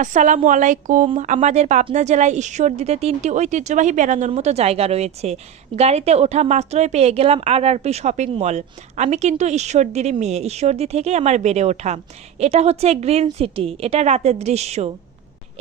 আসসালামু আলাইকুম। আমাদের পাবনা জেলায় ঈশ্বরদীতে তিনটি ঐতিহ্যবাহী বেড়ানোর মতো জায়গা রয়েছে। গাড়িতে ওঠা মাত্রই পেয়ে গেলাম আরআরপি শপিং মল। আমি কিন্তু ঈশ্বরদীরই মেয়ে, ঈশ্বরদী থেকেই আমার বেড়ে ওঠা। এটা হচ্ছে গ্রিন সিটি, এটা রাতের দৃশ্য।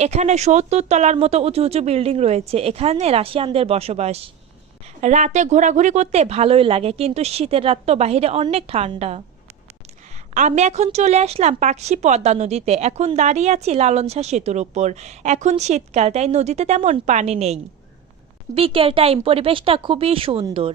এখানে ৭০ তলার মতো উঁচু উঁচু বিল্ডিং রয়েছে, এখানে রাশিয়ানদের বসবাস। রাতে ঘোরাঘুরি করতে ভালোই লাগে, কিন্তু শীতের রাত তো বাহিরে অনেক ঠান্ডা। আমি এখন চলে আসলাম পাকশি পদ্মা নদীতে। এখন দাঁড়িয়ে আছি লালন শাহ সেতুর উপর। এখন শীতকাল, তাই নদীতে তেমন পানি নেই। বিকেল টাইম, পরিবেশটা খুবই সুন্দর।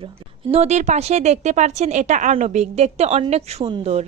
নদীর পাশে দেখতে পাচ্ছেন, এটা আণবিক, দেখতে অনেক সুন্দর।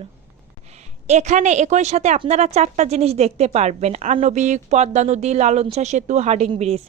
এখানে একই সাথে আপনারা চারটা জিনিস দেখতে পারবেন: আণবিক, পদ্মা নদী, লালন শাহ সেতু, হার্ডিং ব্রিজ।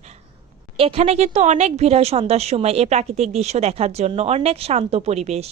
এখানে কিন্তু অনেক ভিড় হয় সন্ধ্যার সময় এই প্রাকৃতিক দৃশ্য দেখার জন্য। অনেক শান্ত পরিবেশ।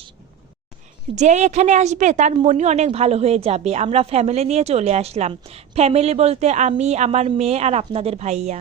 যে এখানে আসবে তার মনই অনেক ভালো হয়ে যাবে। আমরা ফ্যামিলি নিয়ে চলে আসলাম। ফ্যামিলি বলতে আমি, আমার মেয়ে আর আপনাদের ভাইয়া।